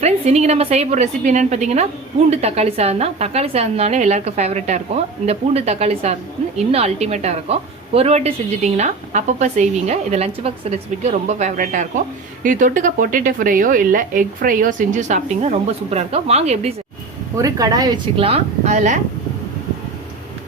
Friends, இன்றைக்கி நம்ம செய்ய போகிற ரெசிபி என்னென்னு பார்த்தீங்கன்னா பூண்டு தக்காளி சாதம் தான். தக்காளி சாதம்னாலே எல்லாருக்கும் ஃபேவரட்டாக இருக்கும். இந்த பூண்டு தக்காளி சாதம் இன்னும் அல்டிமேட்டாக இருக்கும். ஒரு வாட்டி செஞ்சுட்டிங்கன்னா அப்பப்போ செய்வீங்க. இது லஞ்ச் பாக்ஸ் ரெசிபிக்கு ரொம்ப ஃபேவரட்டாக இருக்கும். இது தொட்டுக்க பொட்டேட்டோ ஃப்ரையோ இல்லை எக் ஃப்ரையோ செஞ்சு சாப்பிட்டிங்கன்னா ரொம்ப சூப்பராக இருக்கும். வாங்க எப்படி ஒரு கடாய் வச்சுக்கலாம். அதில்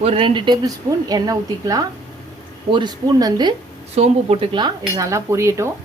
ஒரு 2 டேபிள் ஸ்பூன் எண்ணெய் ஊற்றிக்கலாம். 1 ஸ்பூன் சோம்பு போட்டுக்கலாம். இது நல்லா பொரியட்டும்.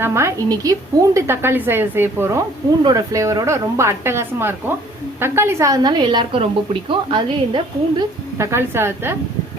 நம்ம இன்னைக்கு பூண்டு தக்காளி சாதம் செய்ய போகிறோம். பூண்டோட ஃப்ளேவரோட ரொம்ப அட்டகாசமாக இருக்கும். தக்காளி சாதம்னாலும் எல்லாருக்கும் ரொம்ப பிடிக்கும். அதுலேயே இந்த பூண்டு தக்காளி சாதத்தை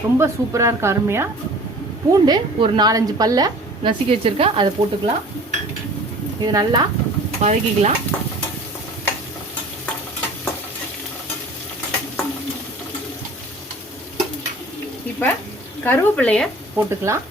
ரொம்ப சூப்பராக இருக்கும், அருமையாக. பூண்டு ஒரு 4-5 பல்ல நசுக்கி வச்சுருக்கேன், அதை போட்டுக்கலாம். இது நல்லா வதக்கிக்கலாம். இப்போ கருவேப்பிலையை போட்டுக்கலாம்.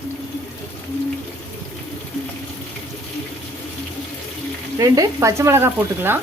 2 பச்சை மிளகாய் போட்டுக்கலாம்.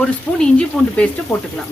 1 ஸ்பூன் இஞ்சி பூண்டு பேஸ்ட்டு போட்டுக்கலாம்.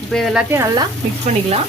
இப்போ இது எல்லாத்தையும் நல்லா மிக்ஸ் பண்ணிக்கலாம்.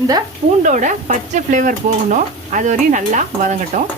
இந்த பூண்டோட பச்சை ஃப்ளேவர் போகணும், அது வரையும் நல்லா வதங்கட்டும்.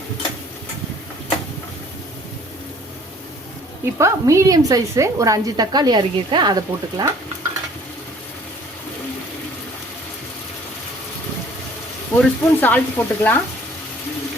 இப்போ மீடியம் சைஸு ஒரு 5 தக்காளி அருகிருக்கேன், அதை போட்டுக்கலாம். 1 ஸ்பூன் சால்ட் போட்டுக்கலாம்.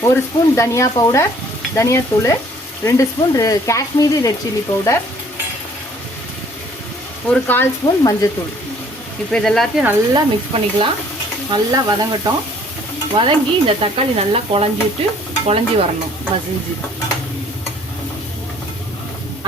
1 ஸ்பூன் தனியா பவுடர், தனியாத்தூள். 2 spoon Kashmiri red chilli powder. 1/4 spoon மஞ்சத்தூள். இப்போ இது எல்லாத்தையும் நல்லா மிக்ஸ் பண்ணிக்கலாம். நல்லா வதங்கட்டும். வதங்கி இந்த தக்காளி நல்லா குழஞ்சி வரணும், மசிஞ்சு.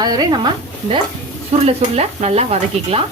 அதுவரை நம்ம இந்த சுருளை நல்லா வதக்கிக்கலாம்.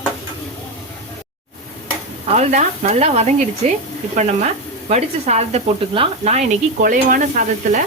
அவ்வளோதான், நல்லா வதங்கிடுச்சு. இப்போ நம்ம வடித்த சாதத்தை போட்டுக்கலாம். நான் இன்னைக்கு குலைவான சாதத்தில்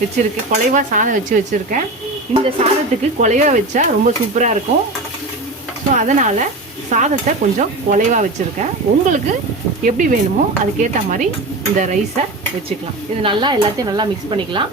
வச்சுருக்கேன், குலைவா சாதம் வச்சுருக்கேன். இந்த சாதத்துக்கு குலைவா வச்சா ரொம்ப சூப்பராக இருக்கும். ஸோ அதனால் சாதத்தை கொஞ்சம் குலைவா வச்சுருக்கேன். உங்களுக்கு எப்படி வேணுமோ அதுக்கேற்ற மாதிரி இந்த ரைஸை வச்சுக்கலாம். இது நல்லா எல்லாத்தையும் நல்லா மிக்ஸ் பண்ணிக்கலாம்.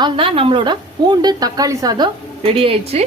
அவ்வளோதான், நம்மளோட பூண்டு தக்காளி சாதம் ரெடி ஆயிடுச்சு.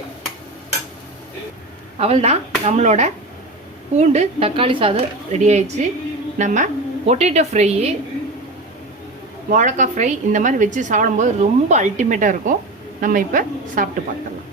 அவ்வளோதான், நம்மளோட பூண்டு தக்காளி சாதம் ரெடி ஆயிடுச்சு. நம்ம பொட்டேட்டோ ஃப்ரை, வாழைக்காய் ஃப்ரை இந்த மாதிரி வச்சு சாப்பிடும்போது ரொம்ப அல்டிமேட்டாக இருக்கும். நம்ம இப்போ சாப்பிட்டு பார்க்கலாம்.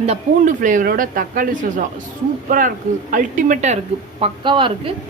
அந்த பூண்டு ஃப்ளேவரோட தக்காளி சாதம் சூப்பராக இருக்குது, அல்டிமேட்டாக இருக்குது, பக்காவாக இருக்குது.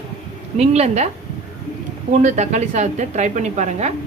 நீங்களும் இந்த பூண்டு தக்காளி சாதத்தை ட்ரை பண்ணி பாருங்கள்.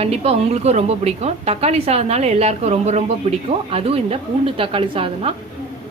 கண்டிப்பாக உங்களுக்கும் ரொம்ப பிடிக்கும். தக்காளி சாதம்னால எல்லாருக்கும் ரொம்ப ரொம்ப பிடிக்கும். அதுவும் இந்த பூண்டு தக்காளி சாதம்னா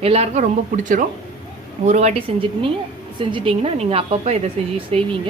எல்லாருக்கும் ரொம்ப பிடிச்சிரும். ஒரு வாட்டி செஞ்சிட்டிங்கன்னா நீங்கள் அப்பப்போ இதை செய்வீங்க.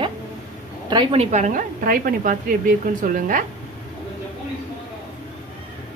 ட்ரை பண்ணி பாருங்கள். ட்ரை பண்ணி பார்த்துட்டு எப்படி இருக்குன்னு சொல்லுங்கள்.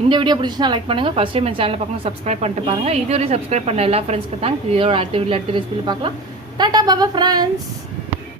இந்த வீடியோ பிடிச்சினா லைக் பண்ணுங்கள். ஃபஸ்ட் டைம் என் சேனலை பார்க்கணும், சப்ஸ்கிரைப் பண்ணிட்டு பாருங்கள். இதுவரை சப்ஸ்கிரைப் பண்ண எல்லா ஃப்ரெண்ட்ஸ்க்கு தேங்க்ஸ். இதோட அடுத்த வீடியோ அடுத்த ரெசிபியில் பார்க்கலாம். டாடா பாபா ஃப்ரெண்ட்ஸ்.